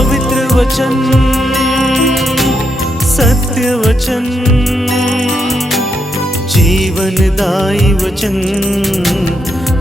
पवित्र वचन, सत्य वचन, जीवनदायी वचन,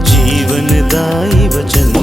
जीवनदायी वचन।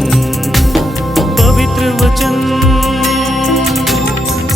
पवित्र वचन,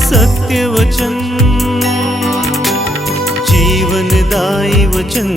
सत्य वचन, जीवनदायी वचन,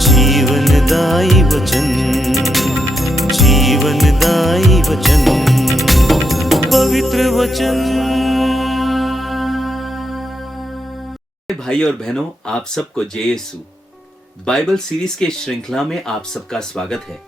जीवनदायी वचन, जीवनदायी वचन, पवित्र वचन। भाई और बहनों, आप सबको जय यीशु बाइबल सीरीज के श्रृंखला में आप सबका स्वागत है।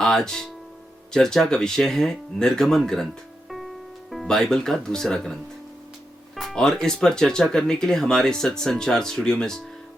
आज चर्चा का विषय है निर्गमन ग्रंथ, बाइबल का दूसरा ग्रंथ। और इस पर चर्चा करने के लिए हमारे सत्संचार स्टूडियो में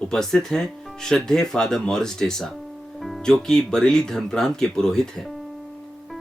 उपस्थित हैं श्रद्धेय फादर मॉरिस डेसा, जो कि बरेली धर्मप्रांत के पुरोहित हैं।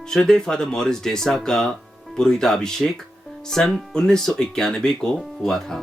श्रद्धेय फादर मॉरिस डेसा का पुरोहिताभिषेक सन 1991 को हुआ था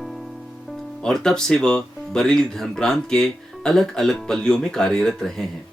और तब से वह बरेली धर्मप्रांत के अलग अलग पल्लियों में कार्यरत रहे हैं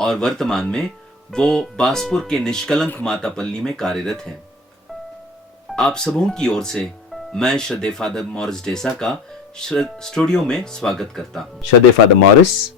और वर्तमान में वो बासपुर के निष्कलंक माता पल्ली में कार्यरत हैं। आप सबों की ओर से मैं श्रद्धेय फादर मॉरिस डेसा का स्टूडियो में स्वागत करता हूं। श्रद्धेय फादर मॉरिस,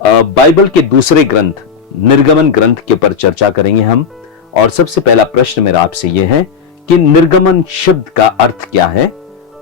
बाइबल के दूसरे ग्रंथ निर्गमन ग्रंथ के ऊपर चर्चा करेंगे हम। और सबसे पहला प्रश्न मेरा आपसे यह है कि निर्गमन शब्द का अर्थ क्या है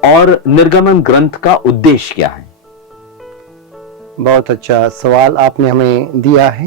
और निर्गमन ग्रंथ का उद्देश्य क्या है? बहुत अच्छा सवाल आपने हमें दिया है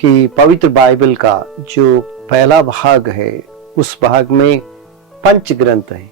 कि पवित्र बाइबल का जो पहला भाग है उस भाग में 5 ग्रंथ हैं।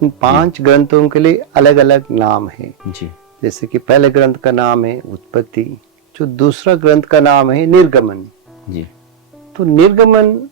इन 5 ग्रंथों के लिए अलग अलग नाम है जी। जैसे कि पहले ग्रंथ का नाम है उत्पत्ति, जो दूसरा ग्रंथ का नाम है निर्गमन जी। तो निर्गमन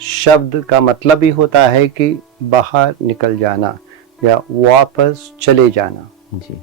शब्द का मतलब ही होता है कि बाहर निकल जाना या वापस चले जाना जी।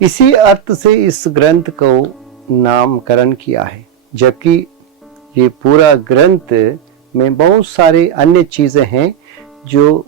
इसी अर्थ से इस ग्रंथ को नामकरण किया है, जबकि ये पूरा ग्रंथ में बहुत सारे अन्य चीजें हैं जो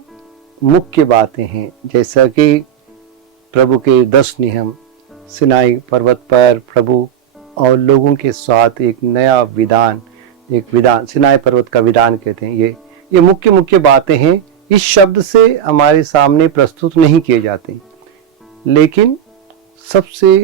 मुख्य बातें हैं, जैसा कि प्रभु के 10 नियम, सिनाई पर्वत पर प्रभु और लोगों के साथ एक नया विधान, सिनाई पर्वत का विधान कहते हैं। ये मुख्य बातें हैं। इस शब्द से हमारे सामने प्रस्तुत नहीं किए जाते, लेकिन सबसे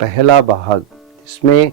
पहला भाग इसमें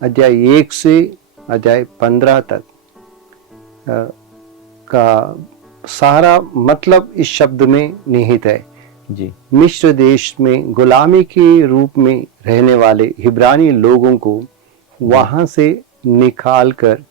अध्याय 1 से अध्याय 15 तक का सारा मतलब इस शब्द में निहित है जी। मिस्र देश में गुलामी के रूप में रहने वाले इब्रानी लोगों को वहां से निकालकर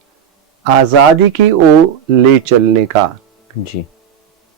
आजादी की ओर ले चलने का जी,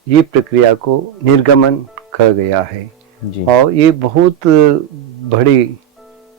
ये प्रक्रिया को निर्गमन कहा गया है जी। और ये बहुत बड़ी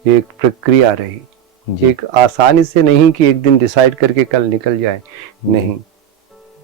एक प्रक्रिया रही जी। एक आसानी से नहीं कि एक दिन डिसाइड करके कल निकल जाए, नहीं,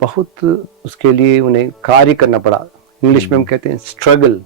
बहुत उसके लिए उन्हें कार्य करना पड़ा। इंग्लिश में हम कहते हैं स्ट्रगल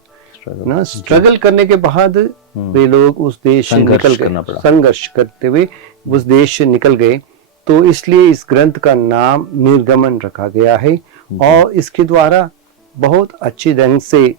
ना। स्ट्रगल करने के बाद वे लोग उस देश से निकल गए, संघर्ष करते हुए उस देश से निकल गए। तो इसलिए इस ग्रंथ का नाम निर्गमन रखा गया है और इसके द्वारा बहुत अच्छी ढंग से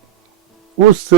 उस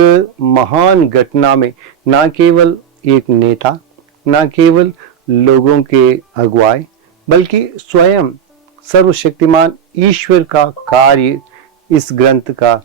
महान घटना में न केवल एक नेता, न केवल लोगों के अगुवाई, बल्कि स्वयं सर्वशक्तिमान ईश्वर का कार्य इस ग्रंथ का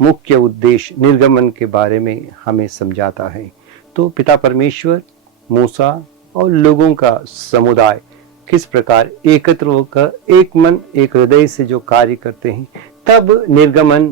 मुख्य उद्देश्य निर्गमन के बारे में हमें समझाता है। तो पिता परमेश्वर, मूसा और लोगों का समुदाय किस प्रकार एकत्र होकर एक मन एक हृदय से जो कार्य करते हैं, तब निर्गमन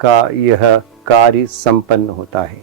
का यह कार्य संपन्न होता है।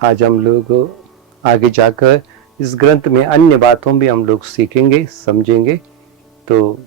आज हम लोग आगे जाकर इस ग्रंथ में अन्य बातों भी हम लोग सीखेंगे, समझेंगे। तो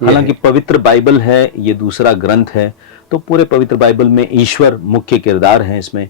हालांकि पवित्र बाइबल है, ये दूसरा ग्रंथ है, तो पूरे पवित्र बाइबल में ईश्वर मुख्य किरदार है इसमें।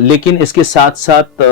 लेकिन इसके साथ साथ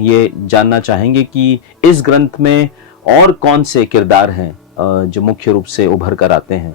ये जानना चाहेंगे कि इस ग्रंथ में और कौन से किरदार हैं जो मुख्य रूप से उभर कर आते हैं?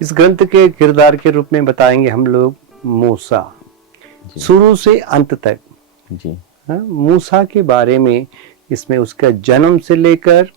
इस ग्रंथ के किरदार के रूप में बताएंगे हम लोग मूसा, शुरू से अंत तक जी। मूसा के बारे में इसमें उसका जन्म से लेकर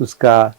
उसका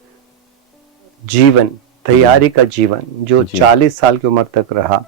जीवन, तैयारी का जीवन, जो 40 साल की उम्र तक रहा,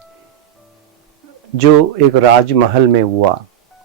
जो एक राजमहल में हुआ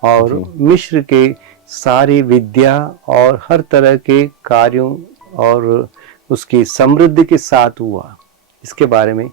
और मिस्र के सारी विद्या और हर तरह के कार्यों और उसकी समृद्धि के साथ हुआ, इसके बारे में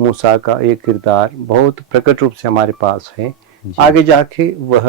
मूसा का एक किरदार बहुत प्रकट रूप से हमारे पास है। आगे जाके वह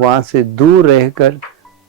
वहां से दूर रहकर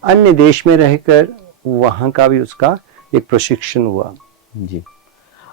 अन्य देश में रहकर वहां का भी उसका एक प्रशिक्षण हुआ जी।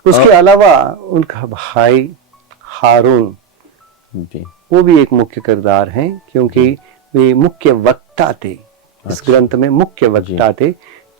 उसके अलावा उनका भाई हारून जी वो भी एक मुख्य किरदार हैं, क्योंकि वे मुख्य वक्ता थे। इस ग्रंथ में मुख्य वक्ता थे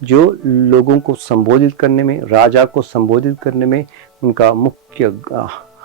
जो लोगों को संबोधित करने में, राजा को संबोधित करने में उनका मुख्य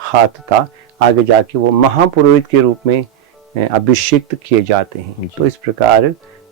हाथ था। आगे जाके वो महापुरोहित के रूप में अभिषिक्त किए जाते हैं। तो इस प्रकार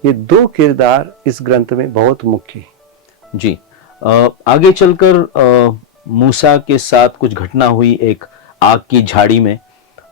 ये दो किरदार इस ग्रंथ में बहुत मुख्य हैं। जी। आगे चलकर मूसा के साथ कुछ घटना हुई। एक आग की झाड़ी में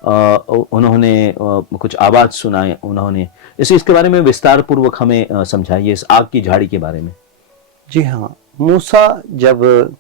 उन्होंने कुछ आवाज सुनाए उन्होंने। इसके बारे में विस्तार पूर्वक हमें समझाइए, इस आग की झाड़ी के बारे में। जी हाँ, मूसा जब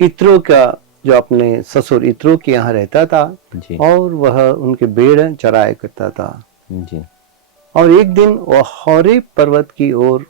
इत्रो का जो अपने ससुर इत्रो के यहाँ रहता था जी। और वह उनके भेड़ चराया करता था जी। और एक दिन वह हौरेब पर्वत की ओर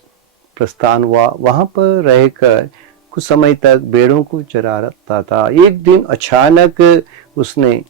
प्रस्थान हुआ। वहां पर रहकर कुछ समय तक भेड़ों को चराता था। एक दिन अचानक उसने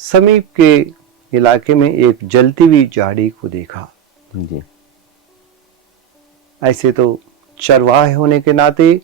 समीप के इलाके में एक जलती हुई झाड़ी को देखा। जी। ऐसे तो चरवाहे होने के नाते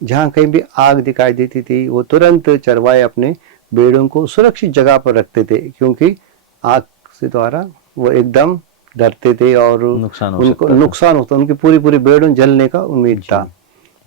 जहाँ कहीं भी आग दिखाई देती थी वो तुरंत चरवाहे अपने भेड़ों को सुरक्षित जगह पर रखते थे, क्योंकि आग से द्वारा वो एकदम डरते थे और उनको नुकसान होता, उनकी पूरी पूरी भेड़ों जलने का उम्मीद था।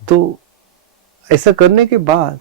तो ऐसा करने के बाद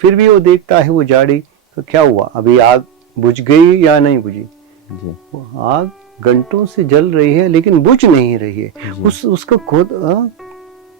फिर भी वो देखता है वो झाड़ी, तो क्या हुआ, अभी आग बुझ गई या नहीं बुझी? जी। वो आग घंटों से जल रही है लेकिन बुझ नहीं रही है। उसको खुद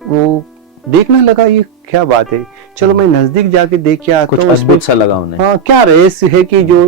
वो देखने लगा ये क्या बात है, चलो मैं नजदीक जाके देख के आता हूँ। अद्भुत सा लगा उन्हें। हाँ, क्या रहस्य है कि जो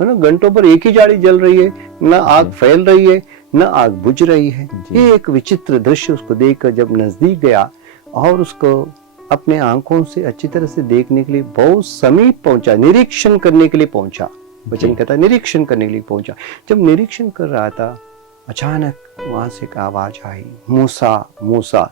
है ना घंटों पर एक ही झाड़ी जल रही है, न आग फैल रही है न आग बुझ रही है। ये एक विचित्र दृश्य उसको देखकर जब नजदीक गया और उसको अपने आंखों से अच्छी तरह से देखने के लिए बहुत समीप पहुंचा, निरीक्षण करने के लिए पहुंचा। वचन कहता है निरीक्षण करने के लिए पहुंचा। जब निरीक्षण कर रहा था अचानक वहां से एक आवाज आई, मूसा मूसा।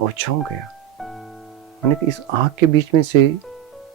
वो चौंक गया। इस आग के बीच में से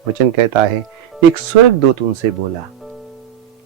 वचन कहता है एक स्वर्गदूत उनसे बोला।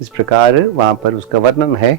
इस प्रकार वहां पर उसका वर्णन है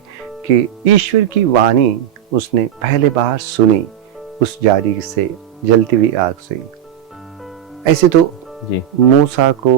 कि ईश्वर की वाणी उसने पहले बार सुनी उस झाड़ी से, जलती हुई आग से। ऐसे तो मूसा को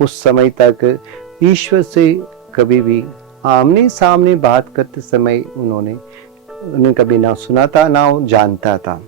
उस समय तक ईश्वर से कभी भी आमने सामने बात करते समय उन्हें कभी ना सुना था ना जानता था।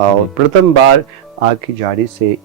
और प्रथम बार आग की झाड़ी से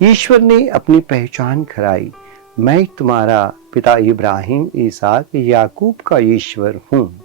ईश्वर ने अपनी पहचान कराई, मैं तुम्हारा पिता इब्राहिम, इसहाक, याकूब का ईश्वर हूँ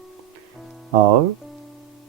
और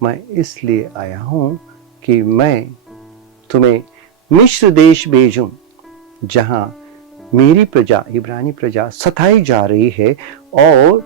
मैं इसलिए आया हूँ कि मैं तुम्हें मिस्र देश भेजूं जहां मेरी प्रजा इब्रानी प्रजा सताई जा रही है और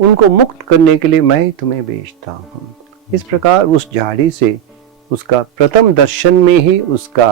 उनको मुक्त करने के लिए मैं तुम्हें भेजता हूँ। इस प्रकार उस झाड़ी से उसका प्रथम दर्शन में ही उसका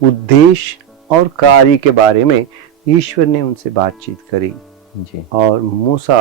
उद्देश्य और कार्य के बारे में ईश्वर ने उनसे बातचीत करी जी। और मूसा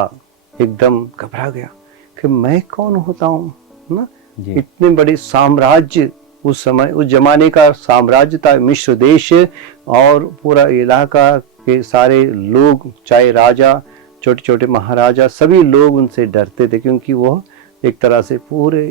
एकदम घबरा गया कि मैं कौन होता हूँ ना, इतने बड़े साम्राज्य, उस समय उस जमाने का साम्राज्य था मिस्र देश और पूरा इलाका के सारे लोग, चाहे राजा, छोटे छोटे महाराजा, सभी लोग उनसे डरते थे, क्योंकि वो एक तरह से पूरे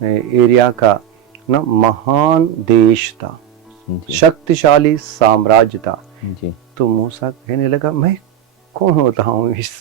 एरिया का ना महान देश था, शक्तिशाली साम्राज्य था जी। तो मूसा कहने लगा मैं कौन होता हूँ इस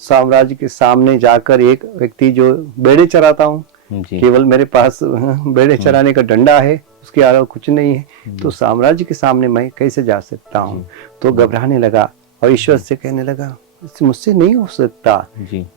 साम्राज्य के सामने जाकर, एक व्यक्ति जो भेड़े चराता हूँ, केवल मेरे पास भेड़े चराने का डंडा है, उसके अलावा कुछ नहीं है, तो साम्राज्य के सामने मैं कैसे जा सकता हूँ। तो घबराने लगा और ईश्वर से कहने लगा मुझसे नहीं हो सकता,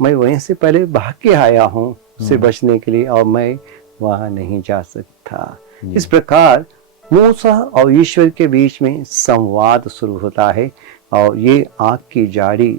मैं वहीं से पहले भाग के आया हूँ उससे बचने के लिए और मैं वहां नहीं जा सकता। इस प्रकार मूसा और ईश्वर के बीच में संवाद शुरू होता है और ये आग की झाड़ी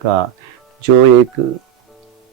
का जो एक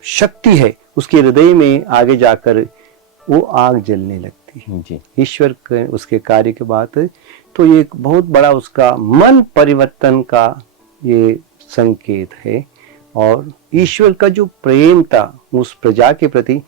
शक्ति है उसके हृदय में आगे जाकर वो आग जलने लगती है। ईश्वर के उसके कार्य के बाद तो ये एक बहुत बड़ा उसका मन परिवर्तन का ये संकेत है और ईश्वर का जो प्रेम था उस प्रजा के प्रति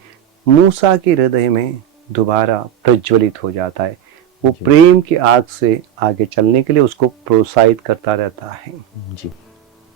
मूसा के हृदय में दोबारा प्रज्वलित हो जाता है। वो प्रेम की आग से आगे चलने के लिए उसको प्रोत्साहित करता रहता है। जी,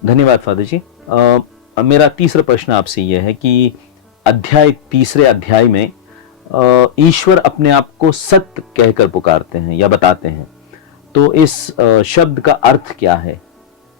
धन्यवाद फादर जी। मेरा तीसरा प्रश्न आपसे यह है कि तीसरे अध्याय में ईश्वर अपने आप को सत्य कहकर पुकारते हैं या बताते हैं, तो इस शब्द का अर्थ क्या है?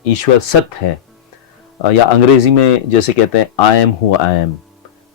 ईश्वर सत्य है, या अंग्रेजी में जैसे कहते हैं I am who I am,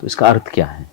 तो इसका अर्थ क्या है?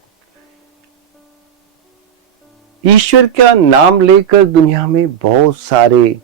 ईश्वर का नाम लेकर दुनिया में बहुत सारे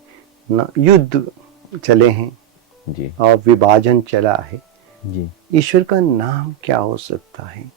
युद्ध चले हैं जी और विभाजन चला है। जी ईश्वर का नाम क्या हो सकता है?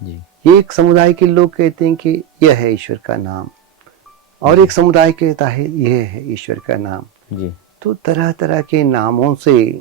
जी एक समुदाय के लोग कहते हैं कि यह है ईश्वर का नाम, और एक समुदाय कहता है यह है ईश्वर का नाम। जी तो तरह तरह के नामों से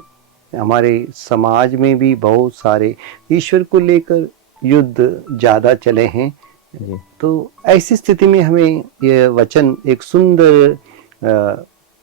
हमारे समाज में भी बहुत सारे ईश्वर को लेकर युद्ध ज़्यादा चले हैं। जी तो ऐसी स्थिति में हमें यह वचन एक सुंदर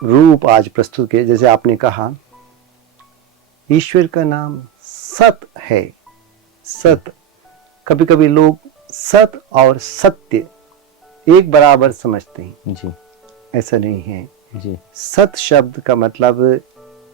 रूप आज प्रस्तुत किया। जैसे आपने कहा, ईश्वर का नाम सत्य है। सत्य, कभी कभी लोग सत्य और सत्य एक बराबर समझते हैं। जी ऐसा नहीं है। जी सत्य शब्द का मतलब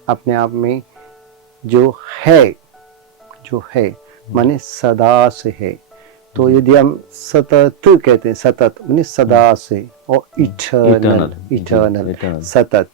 अपने आप में जो है माने सदा से है। तो यदि हम सतत कहते हैं, सतत माने सदा से, और इटर्नल सतत,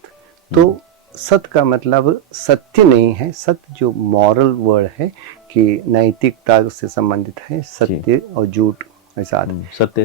तो सत्य का मतलब सत्य नहीं है। सत्य जो मॉरल वर्ड है कि नैतिकता से संबंधित है, सत्य और झूठ ऐसा सत्य,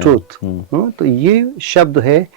ट्रूथ। तो ये शब्द है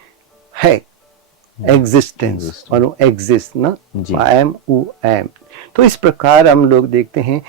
एग्जिस्टेंस, और एग्जिस्ट ना, I am who I am. तो इस प्रकार हम लोग देखते हैं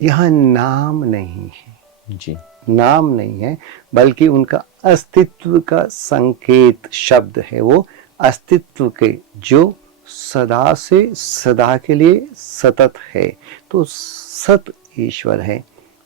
यहाँ नाम नहीं है। जी नाम नहीं है, बल्कि उनका अस्तित्व का संकेत शब्द है। वो अस्तित्व के जो सदा से सदा के लिए सतत है। तो सत ईश्वर है।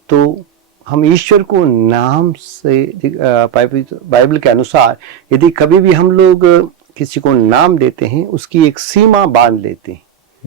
तो हम ईश्वर को नाम से, बाइबल के अनुसार यदि कभी भी हम लोग किसी को नाम देते हैं, उसकी एक सीमा बांध लेते हैं।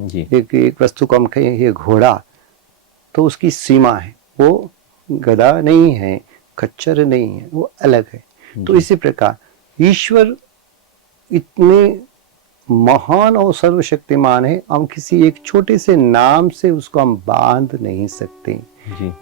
जी एक वस्तु को हम कहें ये घोड़ा, तो उसकी सीमा है। वो गधा नहीं है, खच्चर नहीं है, वो अलग है। तो इसी प्रकार ईश्वर इतने महान और सर्वशक्तिमान है, हम किसी एक छोटे से नाम से उसको हम बांध नहीं सकते।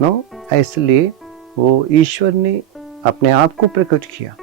नो, इसलिए वो ईश्वर ने अपने आप को प्रकट किया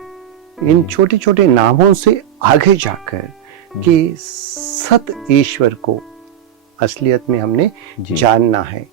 इन छोटे छोटे नामों से आगे जाकर कि सत ईश्वर को असलियत में हमने जानना है।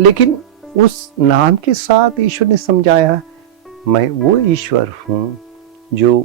लेकिन उस नाम के साथ ईश्वर ने समझाया, मैं वो ईश्वर हूँ जो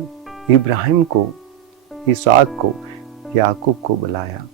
इब्राहिम को, इसहाक को, याकूब को बुलाया,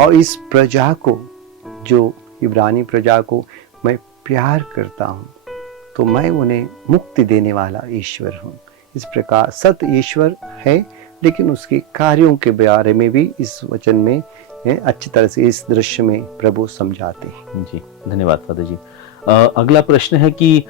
और इस प्रजा को, जो इब्रानी प्रजा को मैं प्यार करता हूँ, तो मैं उन्हें मुक्ति देने वाला ईश्वर हूँ। इस प्रकार सत्य ईश्वर है, लेकिन उसके कार्यों के बारे में भी इस वचन में अच्छी तरह से इस दृश्य में प्रभु समझाते हैं। जी, धन्यवाद फादर जी। अगला प्रश्न है कि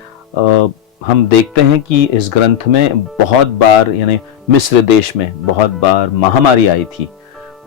हम देखते हैं कि इस ग्रंथ में बहुत बार, यानी मिस्र देश में बहुत बार महामारी आई थी,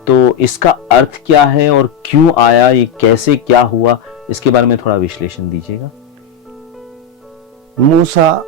तो इसका अर्थ क्या है और क्यों आया, ये कैसे क्या हुआ, इसके बारे में थोड़ा विश्लेषण दीजिएगा। मूसा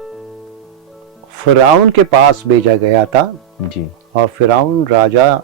फिरौन के पास भेजा गया था जी, और फिरौन राजा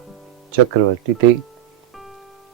चक्रवर्ती थे,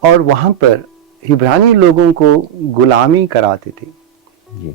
और वहां पर इब्रानी लोगों को गुलामी कराते थे। जी,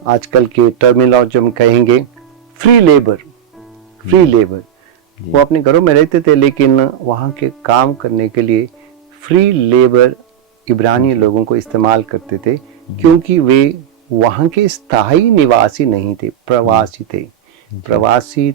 आजकल के टर्मिनोलॉजी हम कहेंगे फ्री लेबर। वो अपने घरों में रहते थे, लेकिन वहां के काम करने के लिए फ्री लेबर इब्रानी लोगों को इस्तेमाल करते थे, क्योंकि वे वहां के स्थायी निवासी नहीं थे, प्रवासी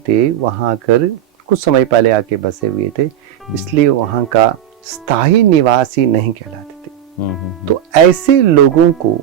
थे। वहां आकर कुछ समय पहले आके बसे हुए थे, इसलिए वहां का स्थायी निवासी नहीं कहलाते थे। तो ऐसे लोगों को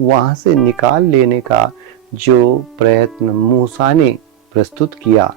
वहां से निकाल लेने का जो प्रयत्न मूसा ने प्रस्तुत किया,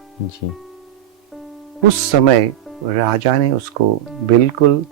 उस समय राजा ने उसको बिल्कुल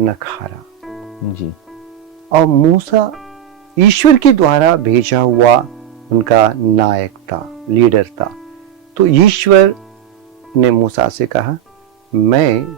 नकारा। और मूसा ईश्वर के द्वारा भेजा हुआ उनका नायक था, लीडर था। तो ईश्वर ने मूसा से कहा, मैं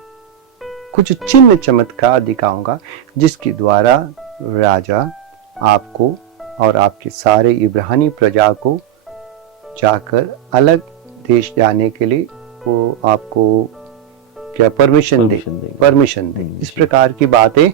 कुछ चिन्ह चमत्कार दिखाऊंगा, जिसके द्वारा राजा आपको और आपके सारे इब्रानी प्रजा को जाकर अलग देश जाने के लिए वो आपको क्या परमिशन दे। इस प्रकार की बातें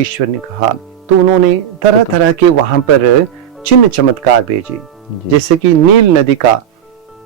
ईश्वर ने कहा। तो उन्होंने तरह तरह के वहां पर चिन्ह चमत्कार भेजे, जैसे कि नील नदी का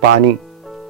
पानी।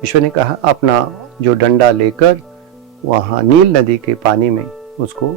ईश्वर ने कहा अपना जो डंडा लेकर वहां नील नदी के पानी में उसको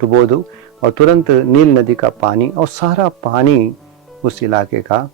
डुबो दो, और तुरंत नील नदी का पानी और सारा पानी उस इलाके का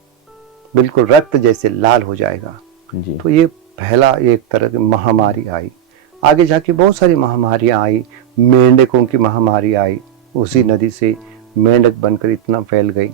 बिल्कुल रक्त जैसे लाल हो जाएगा। तो ये पहला एक तरह की महामारी आई। आगे जाके बहुत सारी महामारियां आई, मेंढकों की महामारी आई, उसी नदी से मेंढक बनकर इतना फैल गई।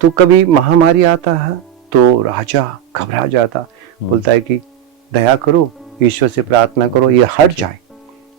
तो कभी महामारी आता है तो राजा घबरा जाता, बोलता है कि दया करो, ईश्वर से प्रार्थना करो, ये हट जाए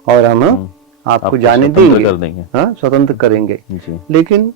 और हम आपको जाने देंगे, हाँ, स्वतंत्र करेंगे। लेकिन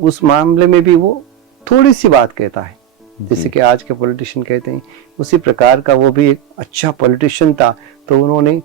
उस मामले में भी वो थोड़ी सी बात कहता है, जैसे कि आज के पॉलिटिशियन कहते हैं, उसी प्रकार का वो भी एक अच्छा पॉलिटिशियन था। तो उन्होंने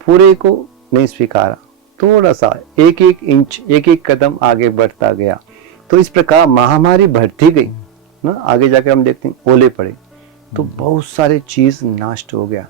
पूरे को नहीं स्वीकारा, थोड़ा सा एक एक इंच एक एक कदम आगे बढ़ता गया। तो इस प्रकार महामारी बढ़ती गई ना। आगे जाके हम देखते हैं ओले पड़े, तो बहुत सारे चीज नष्ट हो गया।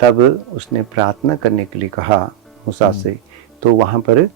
तब उसने प्रार्थना करने के लिए कहा मूसा से, तो वहां पर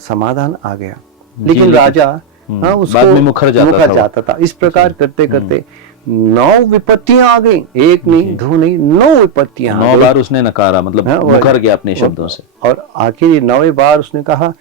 समाधान आ गया। लेकिन राजा उसको बाद में मुखर जाता था। इस प्रकार करते करते 9 विपत्तियां आ गई, एक नहीं दो नहीं, 9 विपत्तियां, 9 बार उसने नकारा, मतलब मुखर गया अपने शब्दों से। और आखिरी 9वें बार उसने कहा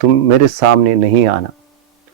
तुम मेरे सामने नहीं आना,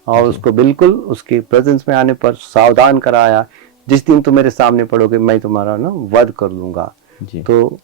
और उसको बिल्कुल उसके प्रेजेंस में आने पर सावधान कराया, जिस दिन तुम मेरे सामने पड़ोगे मैं तुम्हारा ना वध कर दूंगा। तो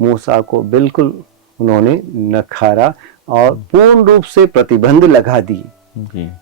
मूसा को बिल्कुल उन्होंने नकारा और पूर्ण रूप से प्रतिबंध लगा दी।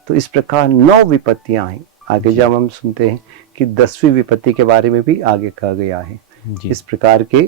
तो इस प्रकार 9 विपत्तियां आई। आगे जब हम सुनते हैं कि 10वीं विपत्ति के बारे में भी आगे कहा गया है। इस प्रकार के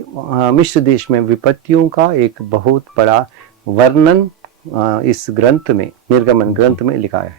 मिस्र देश में विपत्तियों का एक बहुत बड़ा वर्णन इस ग्रंथ में, निर्गमन ग्रंथ में लिखा है।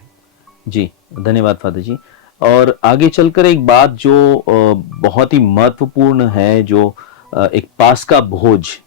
जी धन्यवाद फादर जी। और आगे चलकर एक बात जो बहुत ही महत्वपूर्ण है, जो एक पास्का भोज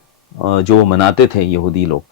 जो मनाते थे यहूदी लोग,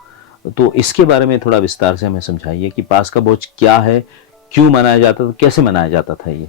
तो इसके बारे में थोड़ा विस्तार से हमें समझाइए कि पास्का भोज क्या है, क्यों मनाया जाता था, कैसे मनाया जाता था ये।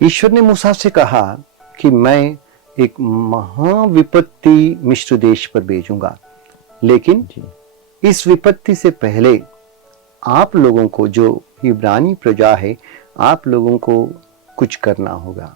ईश्वर ने मूसा से कहा कि मैं एक महाविपत्ति मिस्र देश पर भेजूंगा, लेकिन इस विपत्ति से पहले आप लोगों को, जो इब्रानी प्रजा है, आप लोगों को कुछ करना होगा।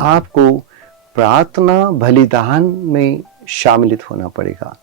आपको प्रार्थना बलिदान में शामिलित होना पड़ेगा।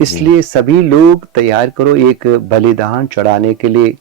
इसलिए सभी लोग तैयार करो एक बलिदान चढ़ाने के लिए।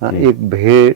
एक भेड़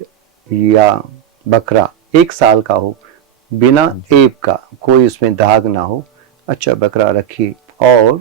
या बकरा 1 साल का हो, बिना ऐब का, कोई उसमें दाग ना हो, अच्छा बकरा रखिए और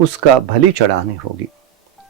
उसका बलि चढ़ानी होगी।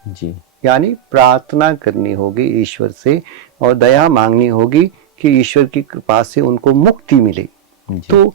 जी, यानी प्रार्थना करनी होगी ईश्वर से और दया मांगनी होगी कि ईश्वर की कृपा से उनको मुक्ति मिले। तो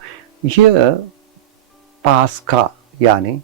यह पास्का यानी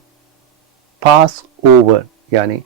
पास ओवर यानी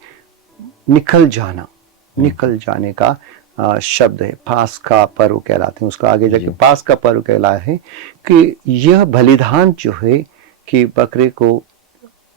निकल जाने का शब्द है। पास्का पर्व कहलाते हैं उसका। आगे जाके पास्का पर्व कहलाया है कि यह बलिदान जो है कि बकरे को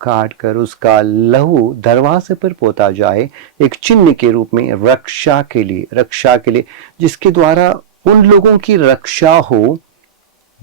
काट कर उसका लहू दरवाजे पर पोता जाए, एक चिन्ह के रूप में रक्षा के लिए, जिसके द्वारा उन लोगों की रक्षा हो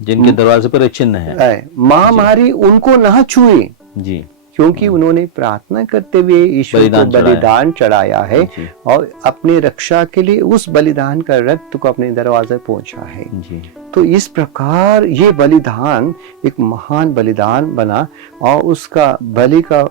जिनके दरवाजे पर एक चिन्ह है। महामारी उनको ना छुए जी, क्योंकि उन्होंने प्रार्थना करते हुए ईश्वर को बलिदान चढ़ाया है और अपने रक्षा के लिए उस बलिदान का रक्त को अपने दरवाजे पहुंचा है जी। तो इस प्रकार ये बलिदान एक महान बलिदान बना और उसका बलि का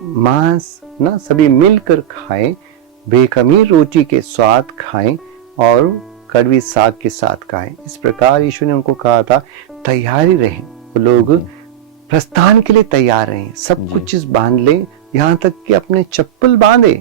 मांस ना सभी मिलकर खाएं, बेखमीर रोटी के साथ खाएं और कड़वी साग के साथ खाएं। इस प्रकार ईश्वर ने उनको कहा था तैयारी रहें, वो लोग प्रस्थान के लिए तैयार रहें, सब कुछ चीज बांध लें, यहाँ तक कि अपने चप्पल बांधे।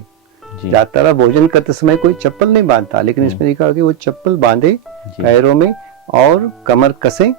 यात्रा भोजन करते समय कोई चप्पल नहीं बांधता, लेकिन इसमें लिखा कि वो चप्पल बांधे पैरों में और कमर कसे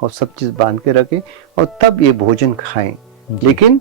और सब चीज बांध के रखे और तब ये भोजन खाएं। लेकिन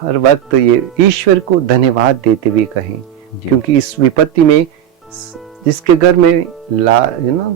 हर वक्त ये ईश्वर को धन्यवाद देते हुए कहें, क्योंकि इस विपत्ति में जिसके घर में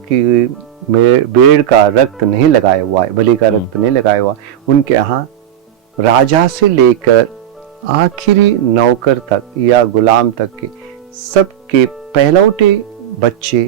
कि भेड़ का रक्त नहीं लगाया हुआ है, बलि का रक्त नहीं लगाया हुआ, उनके यहाँ राजा से लेकर आखिरी नौकर तक या गुलाम तक के सबके पहलौटे बच्चे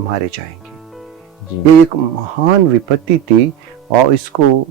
मारे जाएंगे। ये एक महान विपत्ति थी और इसको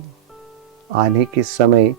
आने के समय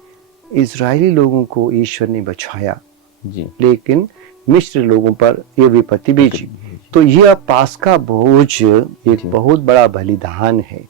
इजरायली लोगों को ईश्वर ने बचाया, जी लेकिन मिस्र लोगों पर ये विपत्ति भेजी। तो यह पास्का भोज एक जी। बहुत बड़ा बलिदान है,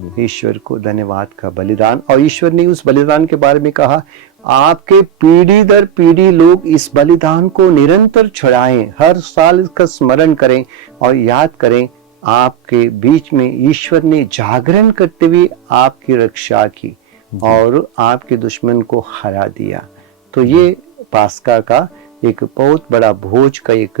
ईश्वर को धन्यवाद का बलिदान। और ईश्वर ने उस बलिदान के बारे में कहा, आपके पीढ़ी दर पीढ़ी लोग इस बलिदान को निरंतर चढ़ाएं, हर साल इसका स्मरण करें और याद करें, आपके बीच में ईश्वर ने जागरण करते हुए आपकी रक्षा की और आपके दुश्मन को हरा दिया। तो ये पास्का का एक बहुत बड़ा भोज का एक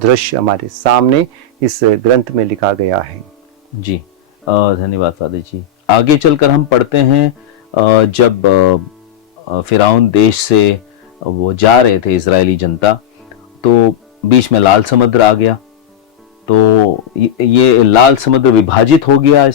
दृश्य हमारे सामने इस ग्रंथ में लिखा गया है। जी धन्यवाद फादर जी। आगे चलकर हम पढ़ते हैं जब फिरौन देश से वो जा रहे थे इजरायली जनता, तो बीच में लाल समुद्र आ गया। तो ये लाल समुद्र विभाजित हो गया,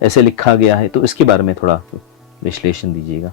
ऐसे लिखा गया है। तो इसके बारे में थोड़ा विश्लेषण दीजिएगा।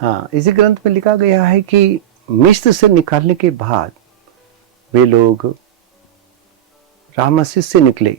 हाँ, इसी ग्रंथ में लिखा गया है कि मिस्र से निकालने के बाद वे लोग रामसेस से निकले,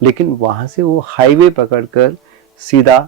लेकिन वहां से वो हाईवे पकड़कर सीधा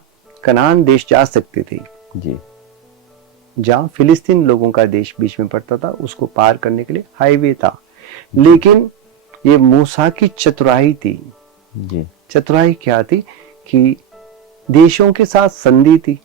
कनान देश जा सकते थे, जी जहां फिलिस्तीन लोगों का देश बीच में पड़ता था। उसको पार करने के लिए हाईवे था, लेकिन ये मूसा की चतुराई थी। जी चतुराई क्या थी कि देशों के साथ संधि थी।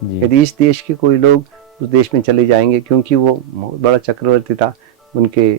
जी यदि इस देश के कोई लोग उस देश में चले जाएंगे, क्योंकि वो बहुत बड़ा चक्रवर्ती था, उनके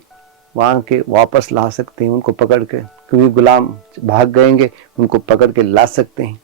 वहाँ के वापस ला सकते हैं उनको पकड़ के, क्योंकि गुलाम भाग गएंगे, उनको पकड़ के ला सकते हैं।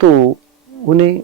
तो उन्हें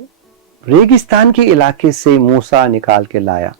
रेगिस्तान के इलाके से मूसा निकाल के लाया,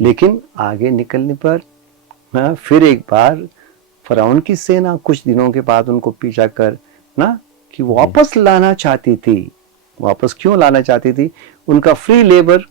लेकिन आगे निकलने पर फिर एक बार फरौन की सेना कुछ दिनों के बाद उनको पीछा कर कि वापस लाना चाहती थी। वापस क्यों लाना चाहती थी? उनका फ्री लेबर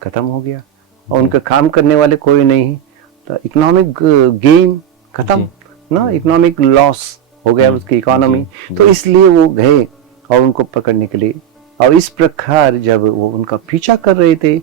खत्म हो गया और उनका काम करने वाले कोई नहीं, तो इकोनॉमिक गेन खत्म इकोनॉमिक लॉस हो गया उसकी इकोनॉमी। तो इसलिए वो गए और उनको पकड़ने के लिए। और इस प्रकार जब वो उनका पीछा कर रहे थे,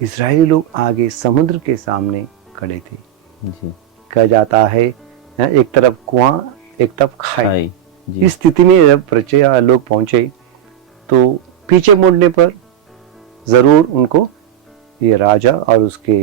इजरायली लोग आगे समुद्र के सामने खड़े थे। कहा जाता है एक तरफ कुआं एक तरफ खाई। इस स्थिति में जब प्रजा लोग पहुंचे, तो पीछे मुड़ने पर जरूर उनको ये राजा और उसके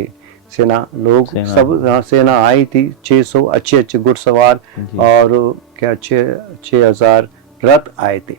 सेना लोग सब सेना आई थी, 600 अच्छे घुड़सवार और क्या 6,000 रथ आए थे,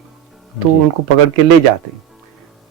तो उनको पकड़ के ले जाते।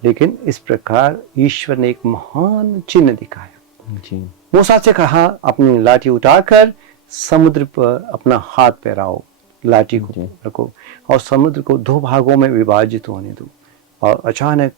लेकिन इस प्रकार ईश्वर ने एक महान चिन्ह दिखाया। मूसा से कहा, अपनी लाठी उठाकर समुद्र पर अपना हाथ फहराओ, लाठी को रखो और समुद्र को दो भागों में विभाजित होने दो। और अचानक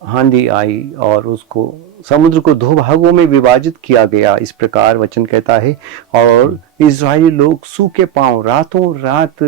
आंधी आई और उसको समुद्र को दो भागों में विभाजित किया गया। इस प्रकार वचन कहता है, और इजरायली लोग सूखे पांव रातों रात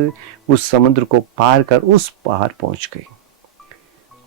उस समुद्र को पार कर उस पार पहुंच गए।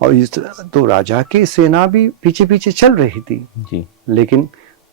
और इस तो राजा की सेना भी पीछे पीछे चल रही थी जी। लेकिन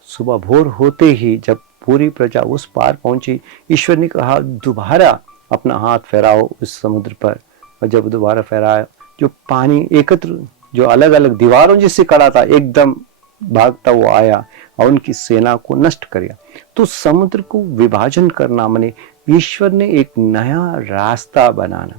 सुबह भोर होते ही जब पूरी प्रजा उस पार पहुंची, ईश्वर ने कहा, दोबारा अपना हाथ फहराओ उस समुद्र पर। और जब दोबारा फहराया, जो पानी एकत्र जो अलग अलग दीवारों जिससे खड़ा था, एकदम भागता हुआ आया और उनकी सेना को नष्ट कर दिया। तो समुद्र को विभाजन करना माने ईश्वर ने एक नया रास्ता बनाना,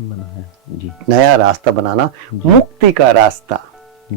नया रास्ता बनाना, मुक्ति का रास्ता।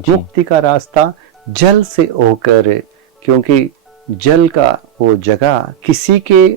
मुक्ति का रास्ता जल से होकर, क्योंकि जल का वो जगह किसी के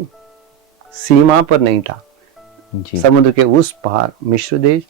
सीमा पर नहीं था। समुद्र के उस पार मिस्र देश,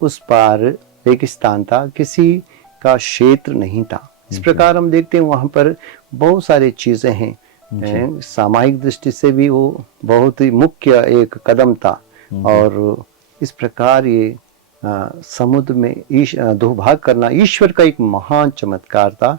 उस पार रेगिस्तान था, किसी का क्षेत्र नहीं था। इस प्रकार हम देखते हैं वहां पर बहुत सारी चीजें हैं। सामाजिक दृष्टि से भी वो बहुत ही मुख्य एक कदम था। और इस प्रकार ये समुद्र में दो भाग करना ईश्वर का एक महान चमत्कार था,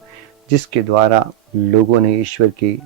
जिसके द्वारा लोगों ने ईश्वर की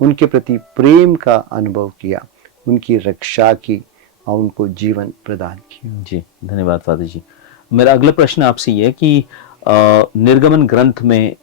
उनके प्रति प्रेम का अनुभव किया, उनकी रक्षा की और उनको जीवन प्रदान किया। जी धन्यवाद फादर जी। मेरा अगला प्रश्न आपसे ये है कि निर्गमन ग्रंथ में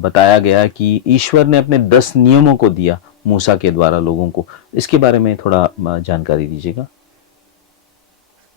बताया गया कि ईश्वर ने अपने 10 नियमों को दिया मूसा के द्वारा लोगों को। इसके बारे में थोड़ा जानकारी दीजिएगा।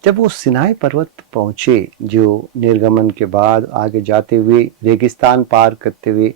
जब वो सिनाई पर्वत पहुंचे, जो निर्गमन के बाद आगे जाते हुए रेगिस्तान पार करते हुए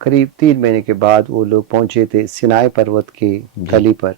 करीब 3 महीने के बाद वो लोग पहुंचे थे सिनाई पर्वत के तली पर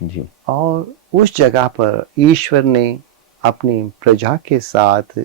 जी। और उस जगह पर ईश्वर ने अपनी प्रजा के साथ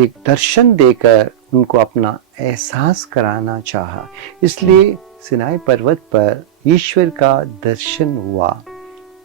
एक दर्शन देकर उनको अपना एहसास कराना चाहा। इसलिए सिनाई पर्वत पर ईश्वर का दर्शन हुआ।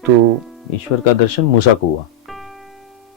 तो ईश्वर का दर्शन मूसा को हुआ?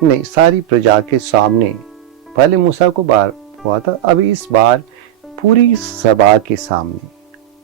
नहीं, सारी प्रजा के सामने। पहले मूसा को बार हुआ था, अभी इस बार पूरी सभा के सामने।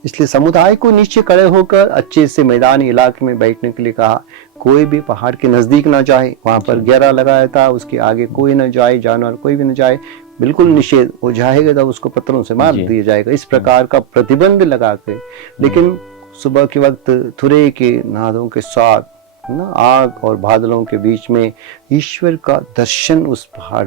इसलिए समुदाय को नीचे खड़े होकर अच्छे से मैदानी इलाके में बैठने के लिए कहा। कोई भी पहाड़ के नजदीक ना जाए, वहां पर घेरा लगाया था, उसके आगे कोई ना जाए, जानवर कोई भी ना जाए, बिल्कुल निषेध हो जाएगा तो उसको पत्थरों से मार दिया जाएगा, इस प्रकार का प्रतिबंध लगा के। लेकिन सुबह के वक्त थुरे के नादों के साथ ना आग और बादलों के बीच में ईश्वर का दर्शन उस पहाड़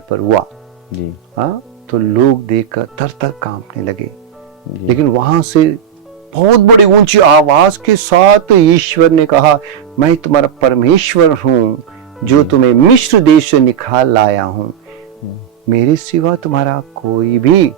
पर हुआ जी। हाँ, तो लोग देखकर थर-थर कांपने लगे। लेकिन वहां से बहुत बड़ी ऊंची आवाज के साथ ईश्वर ने कहा, मैं तुम्हारा परमेश्वर हूँ जो तुम्हें मिस्र देश से निकाल लाया हूँ। मेरे सिवा तुम्हारा कोई भी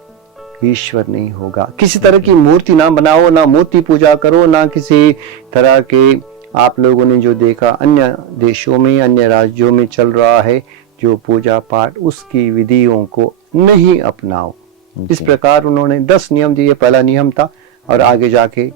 ईश्वर नहीं होगा। किसी तरह की मूर्ति ना बनाओ, ना मूर्ति पूजा करो, ना किसी तरह के आप लोगों ने जो देखा अन्य देशों में, अन्य राज्यों में चल रहा है जो पूजा पाठ, उसकी विधियों को नहीं अपनाओ। इस प्रकार उन्होंने 10 नियम दिए। पहला नियम था, और आगे जाके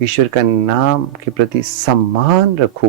ईश्वर का नाम के प्रति सम्मान रखो,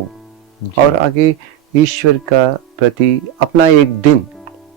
और आगे ईश्वर का प्रति अपना एक दिन,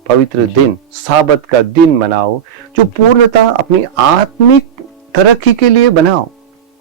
पवित्र दिन, साबत का दिन बनाओ, जो पूर्णता अपनी आत्मिक तरक्की के लिए बनाओ।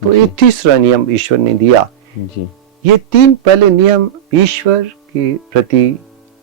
तो ये तीसरा नियम ईश्वर ने दिया जी। ये 3 पहले नियम ईश्वर के प्रति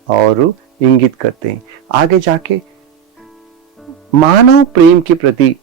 और इंगित करते हैं। आगे जाके मानव प्रेम के प्रति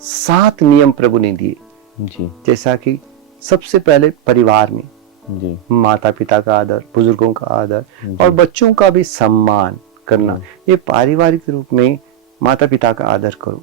7 नियम प्रभु ने दिए जी। जैसा कि सबसे पहले परिवार में जी। माता पिता का आदर, बुजुर्गों का आदर और बच्चों का भी सम्मान करना। ये पारिवारिक रूप में माता पिता का आदर करो।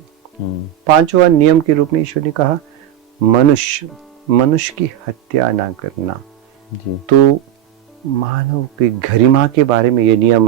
5वां नियम के रूप में ईश्वर ने कहा मनुष्य की हत्या ना करना जी। तो मानव की गरिमा के बारे में ये नियम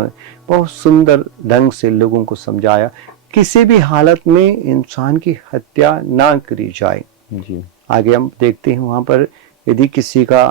बहुत सुंदर ढंग से लोगों को समझाया। किसी भी हालत में इंसान की हत्या ना करी जाए जी। आगे हम देखते हैं वहां पर यदि किसी का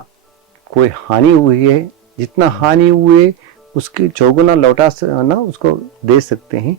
कोई हानि हुई है, जितना हानि हुए उसकी चौगुना लौटा ना उसको दे सकते हैं।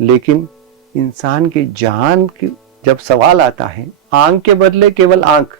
लेकिन इंसान की जान की जब सवाल आता है, आंख के बदले केवल आंख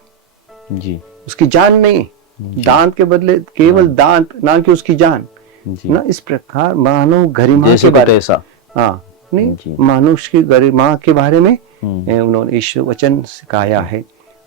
जी, उसकी जान नहीं, दांत के बदले केवल दांत, ना कि उसकी जान जी। ना। इस प्रकार मानव गरिमा जैसे के बारे ऐसा हाँ नहीं जी। मनुष्य की गरिमा के बारे में उन्होंने ईश्वर वचन सिखाया है।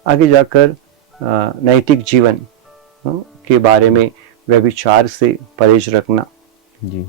आगे जाकर नैतिक जीवन के बारे में व्यभिचार से परहेज रखना जी,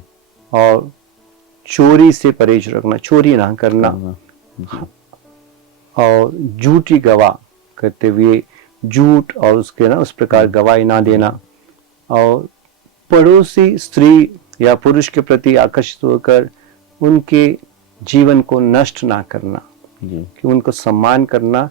और चोरी से परहेज रखना, चोरी ना करना, और झूठी गवाह करते हुए झूठ और उसके ना उस प्रकार गवाही ना देना, और पड़ोसी स्त्री या पुरुष के प्रति आकर्षित होकर उनके जीवन को नष्ट ना करना जी। कि उनको सम्मान करना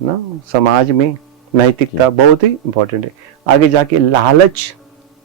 ना। समाज में नैतिकता बहुत ही इंपॉर्टेंट है। आगे जाके लालच,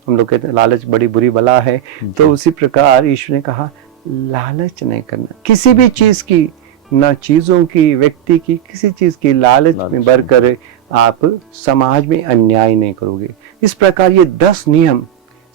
हम लोग कहते हैं लालच बड़ी बुरी बला है, तो उसी प्रकार ईश्वर ने कहा लालच नहीं करना किसी भी चीज की, ना चीजों की, व्यक्ति की, किसी चीज की लालच में बढ़कर आप समाज में अन्याय नहीं करोगे। इस प्रकार ये 10 नियम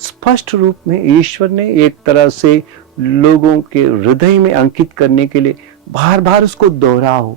स्पष्ट रूप में ईश्वर ने एक तरह से लोगों के हृदय में अंकित करने के लिए बार बार उसको दोहराओ,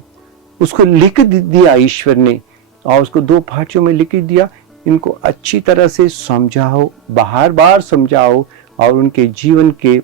उसको लिख दिया ईश्वर ने, और उसको 2 पाठों में लिख दिया। इनको अच्छी तरह से समझाओ, बार बार समझाओ, और उनके जीवन के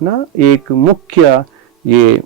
ना एक मुख्य ये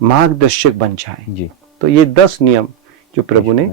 मार्गदर्शक बन जाए जी। तो ये 10 नियम जो प्रभु ने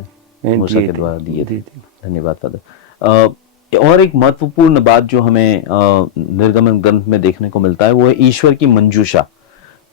मूसा के द्वारा दिए थे। धन्यवाद फादर। और एक महत्वपूर्ण बात जो हमें निर्गमन ग्रंथ में देखने को मिलता है वो है ईश्वर की मंजूषा।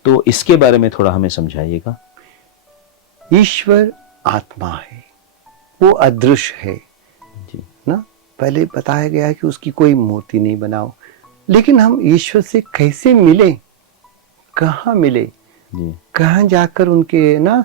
तो इसके बारे में थोड़ा हमें समझाइएगा। ईश्वर आत्मा है, वो अदृश्य है जी ना। पहले बताया गया है कि उसकी कोई मूर्ति नहीं बनाओ। लेकिन हम ईश्वर से कैसे मिले, कहाँ मिले जी, कहाँ जाकर उनके ना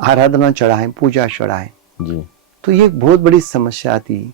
आराधना चढ़ाएं, पूजा चढ़ाएं जी। तो ये बहुत बड़ी समस्या थी।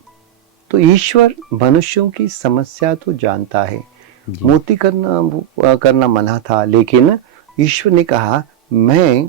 तो ईश्वर मनुष्यों की समस्या तो जानता है। मूर्ति करना मना था, लेकिन ईश्वर ने कहा मैं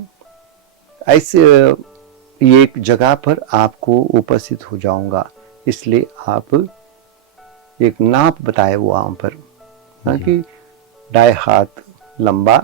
ऐसे एक जगह पर आपको उपस्थित हो जाऊंगा, इसलिए आप एक नाप बताए वो वहां पर ना कि 2.5 हाथ लंबा,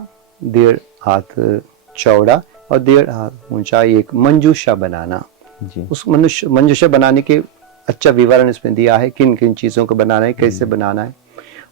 1.5 हाथ चौड़ा और 1.5 हाथ ऊंचा एक मंजूषा बनाना। जी उस मंजूषा बनाने के अच्छा विवरण इसमें दिया है, किन किन चीजों को बनाना है, कैसे बनाना है।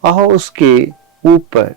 और उसके ऊपर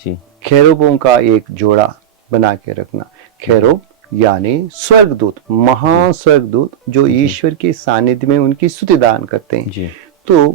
जी खेरूबों का एक जोड़ा बना के रखना। खेरूब यानी स्वर्गदूत, महास्वर्गदूत जो ईश्वर के सानिध्य में उनकी स्तुति दान करते हैं। जी तो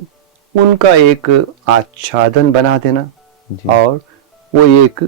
उनका एक आच्छादन बना देना जी और वो एक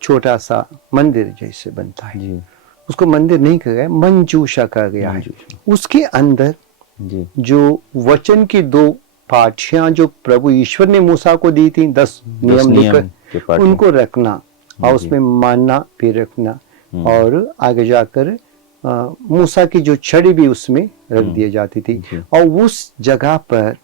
छोटा सा मंदिर जैसे बनता है। जी उसको मंदिर नहीं कहा गया, मंजूषा कहा गया है। उसके अंदर जी जो वचन की 2 पाठियां जो प्रभु ईश्वर ने मूसा को दी थी, 10 नियम के लिखकर पाठ उनको रखना और जी। उसमें मानना भी रखना। और आगे जाकर मूसा की जो छड़ी भी उसमें रख दी जाती थी जी। और उस जगह पर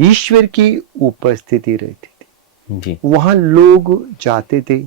ईश्वर की उपस्थिति रहती थी। जी वहां लोग जाते थे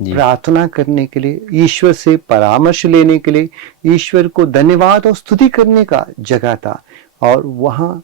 जी प्रार्थना करने के लिए, ईश्वर से परामर्श लेने के लिए, ईश्वर को धन्यवाद और स्तुति करने का जगह था। और वहां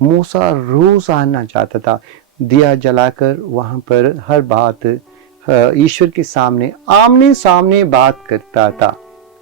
मूसा रोज आना चाहता था, दिया जलाकर वहां पर हर बात ईश्वर के सामने आमने सामने बात करता था।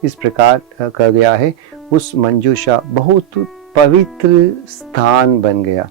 इस प्रकार कहा गया है उस मंजूषा बहुत पवित्र स्थान बन गया।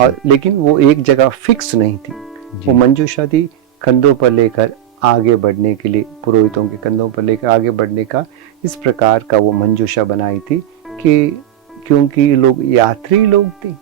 और लेकिन वो एक जगह फिक्स नहीं थी, वो मंजूषा थी कंधों पर लेकर आगे बढ़ने के लिए, पुरोहितों के कंधों पर लेकर आगे बढ़ने का इस प्रकार का वो मंजूषा बनाई थी कि क्योंकि लोग यात्री लोग थे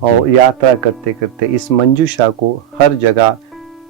और यात्रा करते करते इस मंजूषा को हर जगह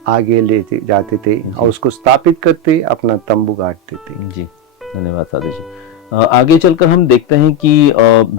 आगे लेते जाते थे और उसको स्थापित करते, अपना तंबू गाड़ते थे। जी धन्यवाद साधु जी। आगे चलकर हम देखते हैं कि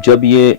जब ये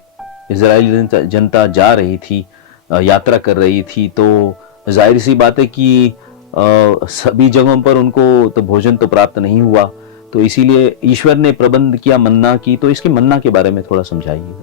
इजरायली जनता जा रही थी, यात्रा कर रही थी, तो जाहिर सी बात है कि सभी जगहों पर उनको तो भोजन तो प्राप्त नहीं हुआ, तो इसीलिए ईश्वर ने प्रबंध किया मन्ना की। तो इसके मन्ना के बारे में थोड़ा समझाइएगा।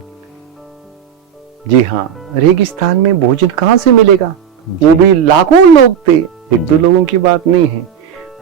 जी हाँ, रेगिस्तान में भोजन कहाँ से मिलेगा? वो भी लाखों लोग थे, 1-2 लोगों की बात नहीं है।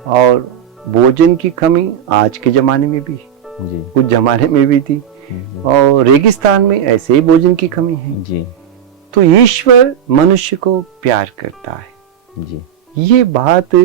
और भोजन की कमी आज के जमाने में भी, जी उस जमाने में भी थी और रेगिस्तान में ऐसे ही भोजन की कमी है। जी तो ईश्वर मनुष्य को प्यार करता है। जी ये बात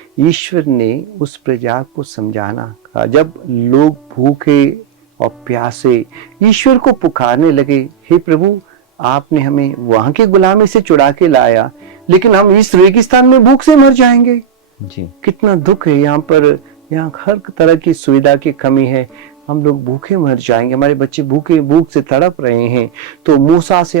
ईश्वर ने उस प्रजा को समझाना का, जब लोग भूखे और प्यासे ईश्वर को पुकारने लगे, हे प्रभु आपने हमें वहां के गुलामी से छुड़ा के लाया, लेकिन हम इस रेगिस्तान में भूख से मर जाएंगे। जी कितना दुख है, यहाँ पर यहाँ हर तरह की सुविधा की कमी है, हम लोग भूखे मर जाएंगे, हमारे बच्चे भूख से तड़प रहे हैं। तो मूसा से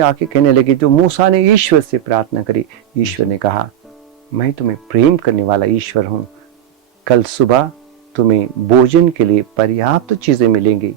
आके कहने लगे, तो मूसा ने ईश्वर से प्रार्थना करी। ईश्वर ने कहा, मैं तुम्हें प्रेम करने वाला ईश्वर हूं, कल सुबह तुम्हें भोजन के लिए पर्याप्त चीजें मिलेंगी।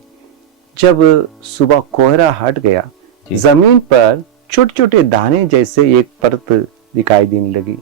जब सुबह कोहरा हट गया, जमीन पर छोटे छोटे दाने जैसे एक परत दिखाई देने लगी।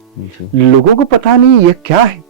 लोगों को पता नहीं यह क्या है,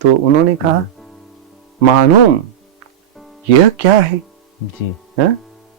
तो उन्होंने कहा, मालूम यह क्या है? जी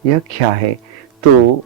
यह क्या है? तो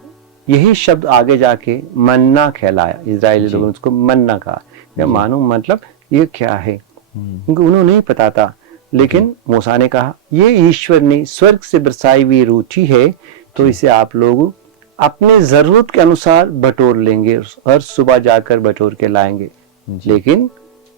यही शब्द आगे जाके मन्ना कहलाया। इजरायली लोगों ने उसको मन्ना कहा। यह मालूम मतलब यह क्या है, उन्होंने नहीं पता था। लेकिन मूसा ने कहा, ये ईश्वर ने स्वर्ग से बरसाई हुई रोटी है, तो इसे आप लोग अपने जरूरत के अनुसार बटोर लेंगे, हर सुबह जाकर बटोर के लाएंगे। लेकिन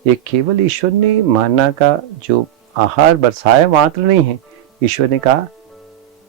ये केवल ईश्वर ने मन्ना का जो आहार बरसाया मात्र नहीं है, ईश्वर ने कहा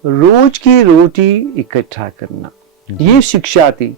रोज की रोटी इकट्ठा करना, ये शिक्षा थी।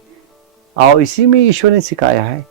और इसी में ईश्वर ने सिखाया है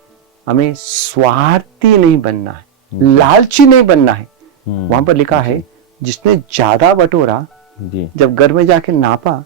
हमें स्वार्थी नहीं बनना है, लालची नहीं बनना है। वहां पर लिखा है जिसने ज्यादा बटोरा, जब घर में जाके नापा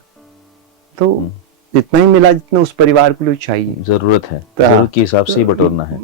तो इतना ही मिला जितना उस परिवार को चाहिए, जरूरत है, जरूरत के हिसाब से ही बटोरना है।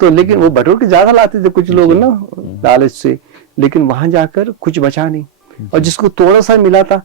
तो लेकिन वो बटोर के ज्यादा लाते थे कुछ लोग ना लालच से, लेकिन वहां जाकर कुछ बचा नहीं। और जिसको थोड़ा सा मिला था,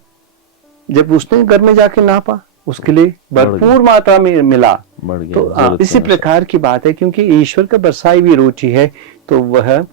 जब उसने घर में जाके नापा, उसके लिए भरपूर मात्रा में मिला। तो इसी प्रकार की बात है, क्योंकि ईश्वर का बरसाई हुई रोटी है तो वह,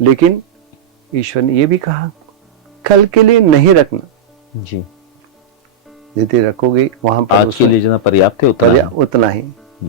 लेकिन ईश्वर ने यह भी कहा कल के लिए नहीं रखना। जी जितने रखोगे वहां पर आज के लिए जितना पर्याप्त है उतना ही।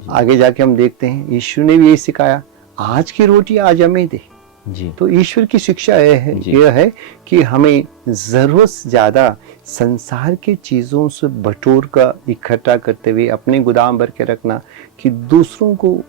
आगे जाके हम देखते हैं ईश्वर ने भी यही सिखाया, आज की रोटी आज हमें दे। जी तो ईश्वर की शिक्षा यह है कि हमें जरूरत से ज्यादा संसार के चीजों से बटोर का इकट्ठा करते हुए अपने गोदाम भर के रखना, कि दूसरों को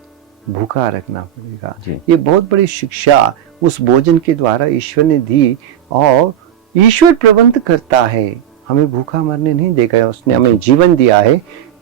भूखा रखना पड़ेगा। जी। ये बहुत बड़ी शिक्षा उस भोजन के द्वारा ईश्वर ने दी, और ईश्वर प्रबंध करता है, हमें भूखा मरने नहीं देगा। उसने हमें जीवन दिया है,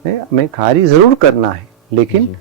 हमें कार्य जरूर करना है, लेकिन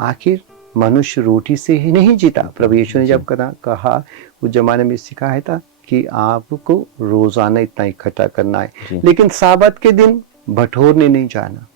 आखिर मनुष्य रोटी से ही नहीं जीता। प्रभु यीशु ने जब कहा, उस जमाने में सिखाया था कि आपको रोजाना इतना इकट्ठा करना है, लेकिन साबत के दिन बटोरने नहीं जाना,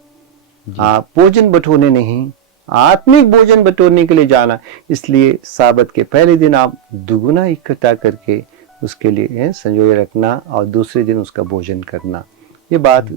आप भोजन बटोरने नहीं, आत्मिक भोजन बटोरने के लिए जाना। इसलिए साबत के पहले दिन आप दुगुना इकट्ठा करके उसके लिए संजोए रखना और दूसरे दिन उसका भोजन करना। ये बात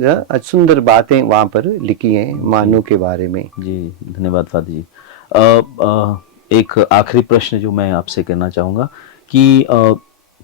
सुंदर बातें वहां पर लिखी हैं मानव के बारे में। जी, धन्यवाद फादर जी। एक आखिरी प्रश्न जो मैं आपसे करना चाहूँगा कि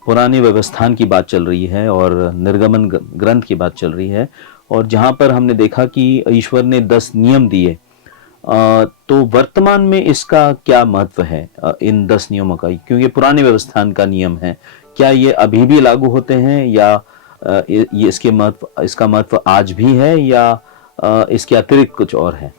पुराने व्यवस्थान की बात चल रही है और निर्गमन ग्रंथ की बात चल रही है, और जहाँ पर हमने देखा कि ईश्वर ने 10 नियम दिए, तो वर्तमान में इसका क्या महत्व है इन 10 नियमों का? क्योंकि पुराने व्यवस्थान का नियम है, क्या ये अभी भी लागू होते हैं, या ये इसका महत्व आज भी है, या इसके अतिरिक्त कुछ और है?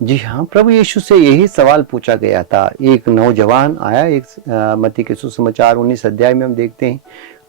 जी हाँ, प्रभु यीशु से यही सवाल पूछा गया था। एक नौजवान आया, एक मत्ती के सुसमाचार 19 अध्याय में हम देखते हैं,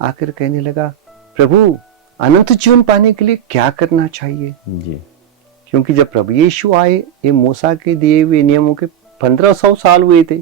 आकर कहने लगा, प्रभु अनंत जीवन पाने के लिए क्या करना चाहिए? जी। क्योंकि जब प्रभु यीशु आए, ये मूसा के दिए हुए नियमों के 1500 साल हुए थे,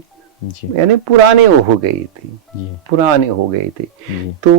यानी पुराने हो गए थे, पुराने हो गए थे। तो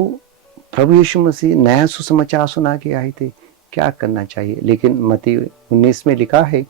प्रभु यीशु मसीह नया सुसमाचार सुना के आए थे, क्या करना चाहिए? लेकिन मत्ती 19 में लिखा है,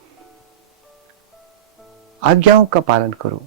आज्ञाओं का पालन करो।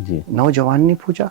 जी। नौजवान ने पूछा,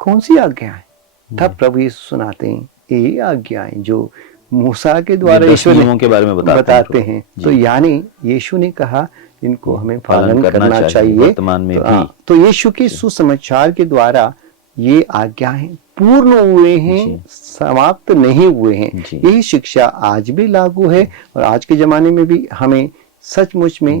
कौन सी आज्ञाएं? तब प्रभु यीशु सुनाते हैं, ये आज्ञाएं जो मूसा के द्वारा ईश्वर नियमों के बारे में बताते हैं। तो यानी यीशु ने कहा, इनको हमें पालन करना चाहिए वर्तमान में भी। तो यीशु के सुसमाचार के द्वारा ये आज्ञाएं पूर्ण हुए हैं, समाप्त नहीं हुए हैं। यही शिक्षा आज भी लागू है, और आज के जमाने में भी हमें सचमुच में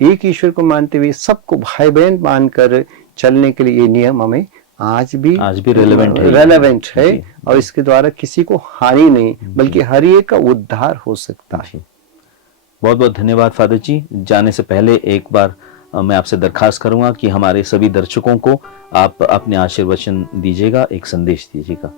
एक ईश्वर को मानते हुए सबको भाई बहन मानकर चलने के लिए ये नियम हमें आज भी रेलेवेंट है, और इसके द्वारा किसी को हानि नहीं, बल्कि हर एक का उद्धार हो सकता है। बहुत बहुत धन्यवाद फादर जी। जाने से पहले एक बार मैं आपसे दरखास्त करूंगा कि हमारे सभी दर्शकों को आप अपने आशीर्वचन दीजिएगा, एक संदेश दीजिएगा।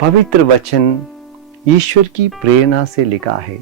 पवित्र वचन ईश्वर की प्रेरणा से लिखा है।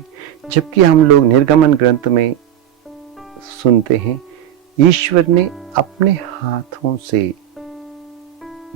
जबकि हम लोग निर्गमन ग्रंथ में सुनते हैं, ईश्वर ने अपने हाथों से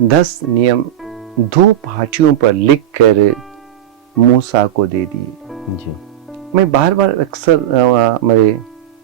10 नियम 2 पाटियों पर लिखकर मूसा को दे दिए। जी। मैं बार बार अक्सर मेरे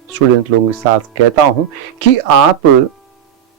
स्टूडेंट लोगों के साथ कहता हूं कि आप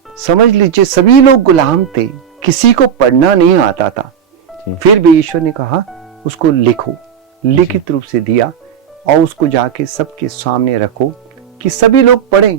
समझ लीजिए, सभी लोग गुलाम थे, किसी को पढ़ना नहीं आता था, फिर भी ईश्वर ने कहा उसको लिखो, लिखित रूप से दिया, और उसको जाके सबके सामने रखो कि सभी लोग पढ़ें।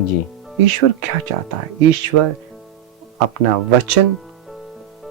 जी। ईश्वर क्या चाहता है? ईश्वर अपना वचन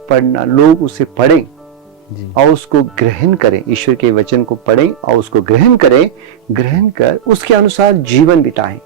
पढ़ना, लोग उसे पढ़ें और उसको ग्रहण करें। ईश्वर के वचन को पढ़ें और उसको ग्रहण करें, ग्रहण कर उसके अनुसार जीवन बिताएं।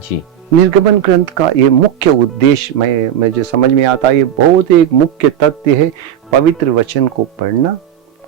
जी। निर्गमन ग्रंथ का ये मुख्य उद्देश्य मुझे समझ में आता है, ये बहुत एक मुख्य तथ्य है। पवित्र वचन को पढ़ना,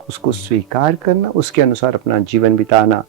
उसको स्वीकार करना, उसके अनुसार अपना जीवन बिताना।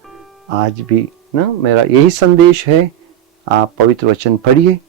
आज भी ना मेरा यही संदेश है, आप पवित्र वचन पढ़िए,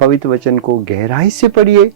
पवित्र वचन को गहराई से पढ़िए,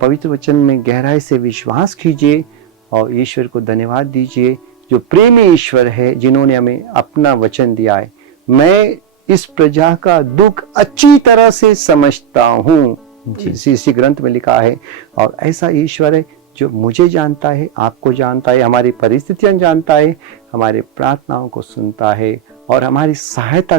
पवित्र वचन में गहराई से विश्वास कीजिए और ईश्वर को धन्यवाद दीजिए, जो प्रेमी ईश्वर है, जिन्होंने हमें अपना वचन दिया है। मैं इस प्रजा का दुख अच्छी तरह से समझता हूँ, इसी ग्रंथ में लिखा है। और ऐसा ईश्वर है जो मुझे जानता है, आपको जानता है, हमारी परिस्थितियां जानता है, हमारे प्रार्थनाओं को सुनता है और हमारी सहायता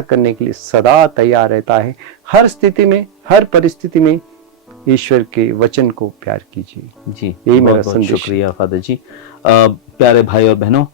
करने के लिए सदा तैयार रहता है। हर स्थिति में, हर परिस्थिति में ईश्वर के वचन को प्यार कीजिए। जी, यही मेरा संदेश। शुक्रिया फादर जी। प्यारे भाई और बहनों,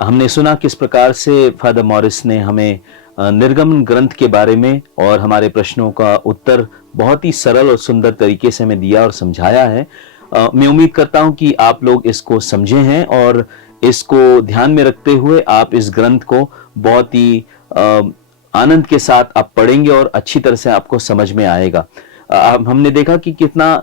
हमने सुना किस प्रकार से फादर मॉरिस ने हमें निर्गमन ग्रंथ के बारे में और हमारे प्रश्नों का उत्तर बहुत ही सरल और सुंदर तरीके से हमें दिया और समझाया है। मैं उम्मीद करता हूं कि आप लोग इसको समझे हैं और इसको ध्यान में रखते हुए आप इस ग्रंथ को बहुत ही आनंद के साथ आप पढ़ेंगे और अच्छी तरह से आपको समझ में आएगा। हमने देखा कि कितना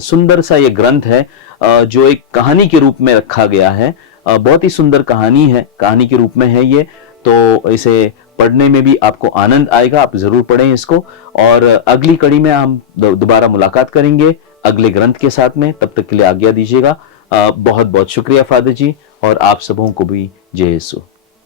सुंदर सा ये ग्रंथ है, जो एक कहानी के रूप में रखा गया है। बहुत ही सुंदर कहानी है, कहानी के रूप में है ये, तो इसे पढ़ने में भी आपको आनंद आएगा। आप जरूर पढ़ें इसको। और अगली कड़ी में हम दोबारा मुलाकात करेंगे अगले ग्रंथ के साथ में। तब तक के लिए आज्ञा दीजिएगा। बहुत बहुत शुक्रिया फादर जी, और आप सबों को भी जय यीशु।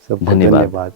सबको धन्यवाद। धन्यवाद।